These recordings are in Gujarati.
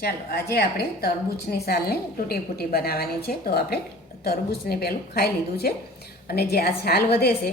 ચાલો આજે આપણે તરબૂચની સાલને તૂટી ફૂટી બનાવવાની છે. તો આપણે તરબૂચને પહેલું ખાઈ લીધું છે અને જે આ છાલ વધે છે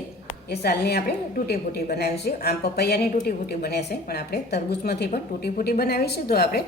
એ સાલની આપણે તૂટી ફૂટી બનાવીશું. આમ પપૈયાની તૂટી ફૂટી બને છે, પણ આપણે તરબૂચમાંથી પણ તૂટી ફૂટી બનાવીશું. તો આપણે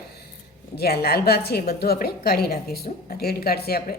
જે આ લાલ ભાગ છે એ બધું આપણે કાઢી નાખીશું. આ રેડ કાઢશે આપણે,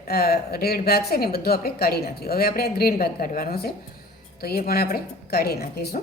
રેડ ભાગ છે ને બધું આપણે કાઢી નાખીશું. હવે આપણે ગ્રીન ભાગ કાઢવાનો છે, તો એ પણ આપણે કાઢી નાખીશું.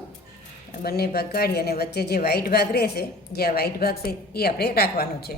બંને ભાગ કાઢી અને વચ્ચે જે વ્હાઈટ ભાગ રહેશે, જે આ વ્હાઈટ ભાગ છે એ આપણે રાખવાનો છે.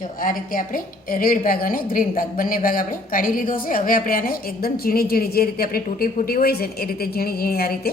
જો આ રીતે આપણે રેડ ભાગ અને ગ્રીન ભાગ બંને ભાગ આપણે કાઢી લીધો છે. હવે આપણે આને એકદમ ઝીણી ઝીણી, જે રીતે આપણે તૂટી ફૂટી હોય છે એ રીતે ઝીણી ઝીણી આ રીતે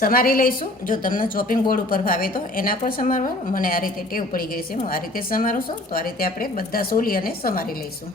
સમારી લઈશું. જો તમને ચોપિંગ બોર્ડ ઉપર ભાવે તો એના પર સમારવાનું, મને આ રીતે ટેવ પડી ગઈ છે, હું આ રીતે સમારું છું. તો આ રીતે આપણે બધા સોલી અને સમારી લઈશું.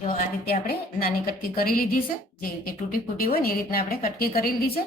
જો આ રીતે આપણે નાની કટકી કરી લીધી છે, જે રીતે તૂટી ફૂટી હોય ને એ રીતના આપણે કટકી કરી લીધી છે.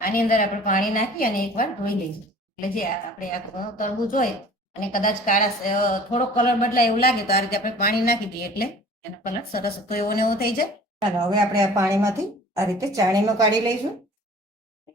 આની અંદર આપણે પાણી નાખી અને એકવાર ધોઈ લઈશું. એટલે જે આપણે આ તરબૂચ હોય અને કદાચ કાળા થોડો કલર બદલાય એવું લાગે તો આ રીતે આપણે પાણી નાખી દઈએ એટલે એનો કલર સરસ તો એવો ને એવો થઈ જાય. ચાલો હવે આપણે આ પાણીમાંથી આ રીતે ચાણીમાં કાઢી લઈશું,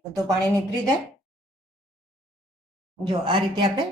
બધું પાણી નીકળી જાય. જો આ રીતે આપણે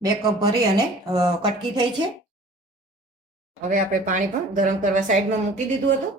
2 કપ ભરી અને કટકી થઈ છે. હવે આપણે પાણી પણ ગરમ કરવા સાઈડમાં મૂકી દીધું હતું.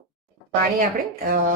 પાણી આપણે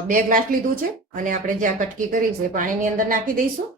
2 ગ્લાસ લીધું છે અને આપણે જે આ કટકી કરી છે પાણીની અંદર નાખી દઈશું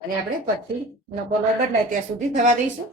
અને આપણે પછીનો કલર બદલાય ત્યાં સુધી થવા દઈશું.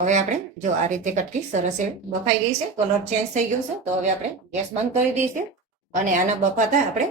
હવે આપણે જો આ રીતે કટકી સરસ એવી બફાઈ ગઈ છે, કલર ચેન્જ થઈ ગયો છે. તો હવે આપણે ગેસ બંધ કરી દઈશું અને આના બફાતા આપણે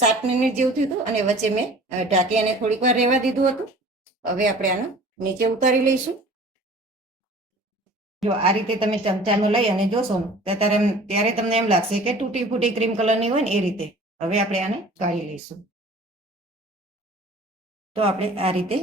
7 મિનિટ જેવું થયું હતું અને વચ્ચે મેં ઢાંકી અને થોડીક વાર રહેવા દીધું હતું. હવે આપણે આને નીચે ઉતારી લઈશું. જો આ રીતે તમે ચમચામાં લઈ અને જોશો ત્યારે તમને એમ લાગશે કે તૂટી ફૂટી ક્રીમ કલરની હોય ને એ રીતે. હવે આપણે આને કાઢી લઈશું. તો આપણે આ રીતે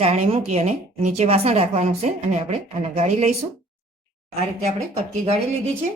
ચાણી મૂકી અને નીચે વાસણ રાખવાનું છે અને આપણે આને ગાળી લઈશું. આ રીતે આપણે કટકી ગાળી લીધી છે.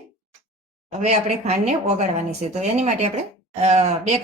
હવે આપણે ખાંડને ઓગાળવાની છે. તો એની માટે આપણે 2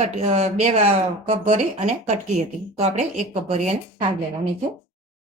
કપ ભરી અને કટકી હતી, તો આપણે 1 કપ ભરી અને ખાંડ લેવાની છે.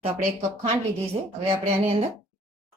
તો આપણે 1 કપ ખાંડ લીધી છે. હવે આપણે આની અંદર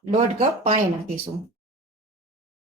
1.5 કપ પાણી નાખીશું.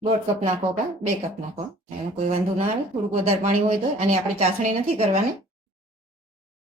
1.5 કપ નાખો કે 2 કપ નાખો, એનો કોઈ વાંધો ના આવે. થોડુંક વધારે પાણી હોય તો. અને આપણે ચાસણી નથી કરવાની.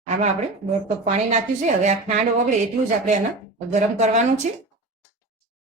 આમાં આપણે 1.5 કપ પાણી નાખ્યું છે. હવે આ ખાંડ ઓગળે એટલું જ આપણે આને ગરમ કરવાનું છે.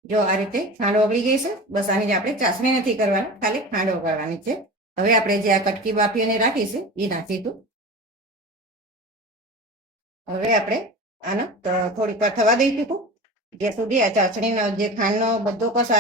જો આ રીતે ખાંડ ઓગળી ગઈ છે. બસ આની આપણે ચાસણી નથી કરવાની, ખાલી ખાંડ ઓગાળવાની છે. હવે આપણે જે આ કટકી બાફી અને રાખી છે એ નાખીશું. હવે આપણે આને થોડીક વાર થવા દઈશું. જ્યાં સુધી આ ચાસણીનો જે ખાંડનો બધો કસ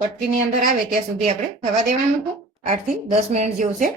કટકીની અંદર આવે ત્યાં સુધી આપણે થવા દેવાનું હતું. 8 થી 10 મિનિટ જેવું છે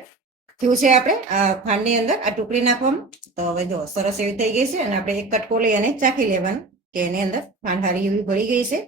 થયું છે આપણે આ ખાંડની અંદર આ ટુકડી નાખવામાં. તો હવે જો સરસ એવી થઈ ગઈ છે અને આપણે એક કટકો લઈ અને ચાખી લેવાનું કે એની અંદર ખાંડ હારી એવી ભળી ગઈ છે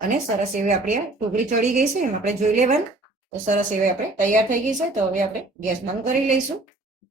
અને સરસ એવી આપણી આ ટુકડી ચડી ગઈ છે. એમ આપણે જોઈ લેવાનું. તો સરસ એવી આપણે તૈયાર થઈ ગઈ છે. તો હવે આપણે ગેસ બંધ કરી લઈશું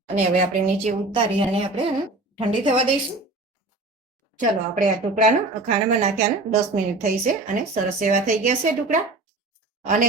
અને હવે આપણે નીચે ઉતારી અને આપણે ઠંડી થવા દઈશું. ચલો આપણે આ ટુકડાનો ખાંડમાં નાખ્યાને 10 મિનિટ થઈ છે અને સરસ એવા થઈ ગયા છે ટુકડા. અને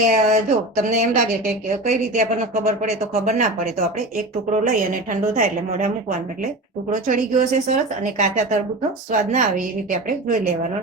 જો તમને એમ લાગે કે કઈ રીતે આપણને ખબર પડે તો ખબર ના પડે, તો આપણે એક ટુકડો લઈ અને ઠંડો થાય એટલે મોઢા મૂકવાનો, એટલે ટુકડો ચડી ગયો છે સરસ અને કાચા તરબૂચનો સ્વાદ ના આવે એ રીતે આપણે જોઈ લેવાનો.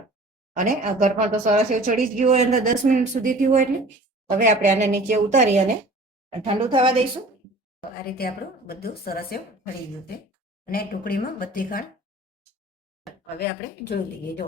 અને ગરફણ તો સરસ એવું ચડી જ ગયું હોય અંદર 10 મિનિટ સુધી થયું હોય એટલે. હવે આપણે આને નીચે ઉતારી અને ઠંડુ થવા દઈશું. તો આ રીતે આપણું બધું સરસ એવું ફળી ગયું છે અને ટુકડીમાં બધી ખાંડ હવે આપણે જોઈ લઈએ. જો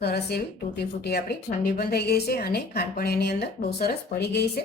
સરસ એવી તૂટી ફૂટી આપણી ઠંડી પણ થઈ ગઈ છે અને ખાંડ પણ એની અંદર બહુ સરસ પડી ગઈ છે.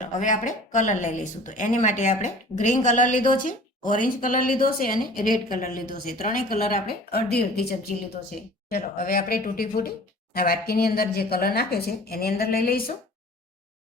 હવે આપણે કલર લઈ લઈશું. તો એની માટે આપણે ગ્રીન કલર લીધો છે, ઓરેન્જ કલર લીધો છે અને રેડ કલર લીધો છે. ત્રણેય કલર આપણે અડધી અડધી ચમચી લીધો છે. ચલો હવે આપણે તૂટી ફૂટી આ વાટકીની અંદર જે કલર નાખ્યો છે એની અંદર લઈ લઈશું.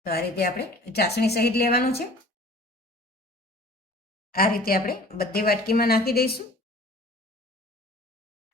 તો આ રીતે આપણે ચાસણી સહિત લેવાનું છે. આ રીતે આપણે બધી વાટકીમાં નાખી દઈશું.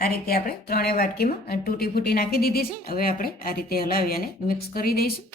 આ રીતે આપણે ત્રણેય વાટકીમાં તૂટી ફૂટી નાખી દીધી છે. હવે આપણે આ રીતે હલાવી અને મિક્સ કરી દઈશું.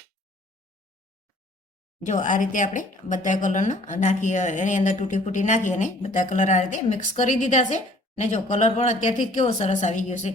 જો આ રીતે આપણે બધા કલરના નાખી એની અંદર તૂટી ફૂટી નાખી અને બધા કલર આ રીતે મિક્સ કરી દીધા છે. અને જો કલર પણ અત્યારથી કેવો સરસ આવી ગયો છે.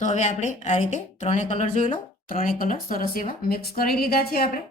તો હવે આપણે આ રીતે ત્રણેય કલર જોઈ લો. ત્રણેય કલર સરસ એવા મિક્સ કરી લીધા છે આપણે.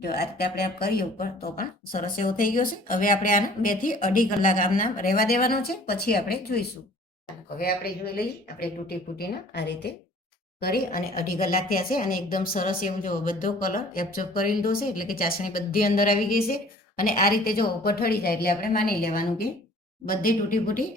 જો આ રીતે આપણે કરીએ ઉપર તો પણ સરસ એવો થઈ ગયો છે. હવે આપણે આને 2 થી 2.5 કલાક આમના રહેવા દેવાનો છે, પછી આપણે જોઈશું. હવે આપણે જોઈ લઈએ. આપણે તૂટી ફૂટીના આ રીતે કરી અને 2.5 કલાક થયા છે અને એકદમ સરસ એવું જો બધો કલર એબ્ઝોર્બ કરી લીધો છે, એટલે કે ચાસણી બધી અંદર આવી ગઈ છે. અને આ રીતે જો ઉપર ઠળી જાય એટલે આપણે માની લેવાનું કે બધી તૂટી ફૂટી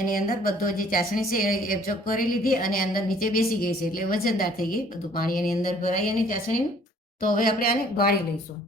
એની અંદર બધો જે ચાસણી છે એ એબ્ઝોર્બ કરી લીધી અને અંદર નીચે બેસી ગઈ છે એટલે વજનદાર થઈ ગઈ બધું પાણી એની અંદર ભરાઈ એની ચાસણીનું. તો હવે આપણે આને ગાળી લઈશું.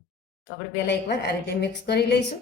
તો આપણે પહેલા એકવાર આ રીતે મિક્સ કરી લઈશું.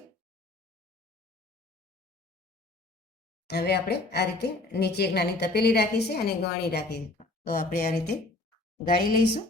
હવે આપણે આ રીતે નીચે એક નાની તપેલી રાખી છે અને ગાણી રાખી તો આપણે આ રીતે ગાળી લઈશું.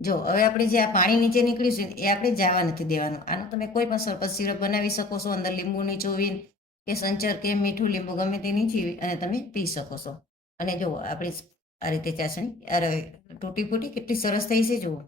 જો હવે આપણે જે આ પાણી નીચે નીકળ્યું છે એ આપણે જવા નથી દેવાનું. આનો તમે કોઈ પણ સરબત સિરપ બનાવી શકો છો. અંદર લીંબુ નીચોવીને કે સંચર કે મીઠું લીંબુ ગમે તે નીચી અને તમે પી શકો છો. અને જુઓ આપણી આ રીતે ચાસણી તૂટી ફૂટી કેટલી સરસ થઈ છે જુઓ.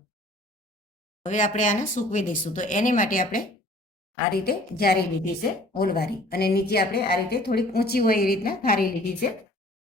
હવે આપણે આને સૂકવી દઈશું. તો એની માટે આપણે આ રીતે જારી લીધી છે ઓલવારી અને નીચે આપણે આ રીતે થોડીક ઊંચી હોય એ રીતના થાળી લીધી છે.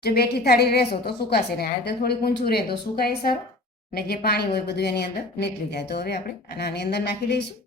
જો બેઠી થાળી રહેશો તો સુકાશે ને આ રીતે થોડીક ઊંચું રહે તો સુકાય સારું અને જે પાણી હોય બધું એની અંદર નીકળી જાય. તો હવે આપણે આની અંદર નાખી દઈશું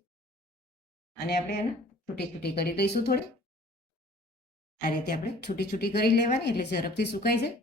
અને આપણે એને છૂટી છૂટી કરી દઈશું. થોડી આ રીતે આપણે છૂટી છૂટી કરી લેવાની એટલે ઝડપથી સુકાઈ જાય.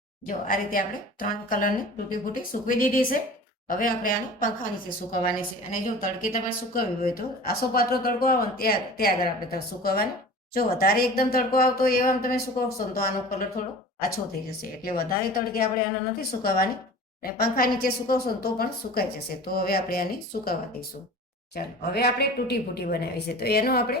જો આ રીતે આપણે 3 કલરને તૂટી ફૂટી સૂકવી દીધી છે. હવે આપણે આને પંખા નીચે સુકવવાની છે. અને જો તડકે તમારે સુકવવી હોય તો આસો પાત્રો તડકો આવે ને ત્યાં આગળ આપણે સુકવવાની. જો વધારે એકદમ તડકો આવતો હોય એવા તમે સુકવશો તો આનો કલર થોડો આછો થઈ જશે. એટલે વધારે તડકે આપણે આને નથી સુકવવાની. અને પંખા નીચે સુકવશો તો પણ સુકાઈ જશે. તો હવે આપણે આને સુકાવા દઈશું. ચાલો હવે આપણે તૂટી ફૂટી બનાવી છે. તો એનું આપણે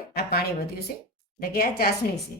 આ પાણી વધ્યું છે એટલે કે આ ચાસણી છે.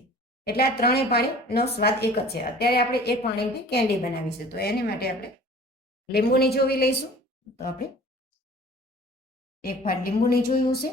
એટલે આ ત્રણેય પાણીનો સ્વાદ એક જ છે. અત્યારે આપણે એક પાણીથી કેન્ડી બનાવી છે. તો એની માટે આપણે લીંબુ નીચોવી લઈશું. તો આપણે એક ફાટ લીંબુ નીચોવ્યું છે.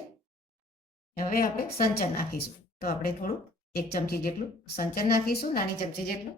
હવે આપણે સંચર નાખીશું. તો આપણે થોડું 1 ચમચી જેટલું સંચર નાખીશું, નાની ચમચી જેટલું.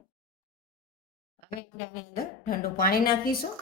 હવે આપણે આની અંદર ઠંડુ પાણી નાખીશું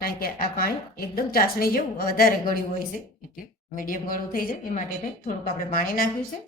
કારણ કે આ પાણી એકદમ ચાસણી જેવું વધારે ગળ્યું હોય છે એટલે મીડિયમ ગળું થઈ જાય એ માટે થોડુંક આપણે પાણી નાખ્યું છે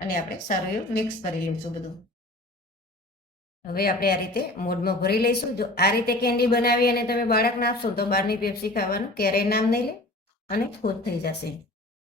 અને આપણે સારું એવું મિક્સ કરી લઈશું બધું. હવે આપણે આ રીતે મોઢમાં ભરી લઈશું. જો આ રીતે કેન્ડી બનાવી અને તમે બાળકને આપશો તો બહારની પેપ્સી ખાવાનું ક્યારેય નામ નહીં લે અને ખુશ થઈ જશે.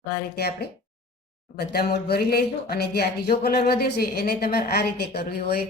તો આ રીતે આપણે બધા મોઢ ભરી લઈશું. અને જે આ બીજો કલર વધ્યો છે એને તમારે આ રીતે કરવી હોય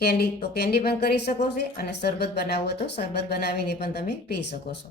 કેન્ડી તો કેન્ડી પણ કરી શકો છો અને શરબત બનાવવું હોય તો શરબત બનાવીને પણ તમે પી શકો છો.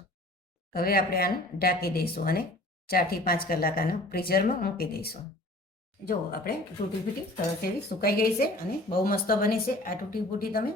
હવે આપણે આને ઢાંકી દઈશું અને 4 થી 5 કલાક આને ફ્રીઝરમાં મૂકી દઈશું. જો આપણે તૂટી ફૂટી સરસ એવી સુકાઈ ગઈ છે અને બહુ મસ્ત બની છે. આ તૂટી ફૂટી તમે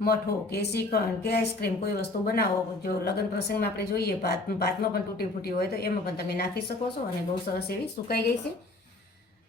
મઠો કે શ્રીખંડ કે આઈસ્ક્રીમ કોઈ વસ્તુ બનાવો, જો લગ્ન પ્રસંગમાં આપણે જોઈએ ભાતમાં પણ તૂટી ફૂટી હોય તો એમાં પણ તમે નાખી શકો છો. અને બહુ સરસ એવી સુકાઈ ગઈ છે.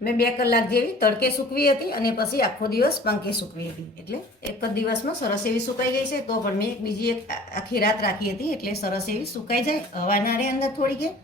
મેં 2 કલાક જેવી તડકે સૂકવી હતી અને પછી આખો દિવસ પંખે સૂકવી હતી એટલે એક જ દિવસમાં સરસ એવી સુકાઈ ગઈ છે. તો પણ મેં બીજી એક આખી રાત રાખી હતી એટલે સરસ એવી સુકાઈ જાય. હવા ના રહે અંદર થોડીક.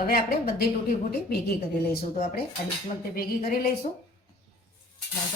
હવે આપણે બધી તૂટી ફૂટી ભેગી કરી લઈશું. તો આપણે આ ડીશમાં ભેગી કરી લઈશું.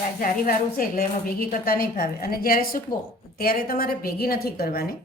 આ જારીવાળું છે એટલે એમાં ભેગી કરતા નહીં ફાવે. અને જ્યારે સૂકવો ત્યારે તમારે ભેગી નથી કરવાની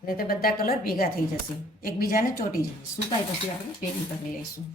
એટલે તે બધા કલર ભેગા થઈ જશે, એકબીજાને ચોંટી જશે. સુકાય પછી આપણે ભેગી કરી લઈશું.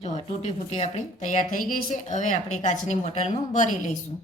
જો તૂટી ફૂટી આપણી તૈયાર થઈ ગઈ છે. હવે આપણે કાચની બોટલમાં ભરી લઈશું.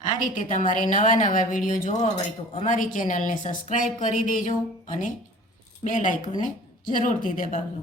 આ રીતે તમારે નવા વિડીયો જોવા હોય તો અમારી ચેનલને સબસ્ક્રાઈબ કરી દેજો અને બેલ આઇકોનને જરૂરથી દબાવજો.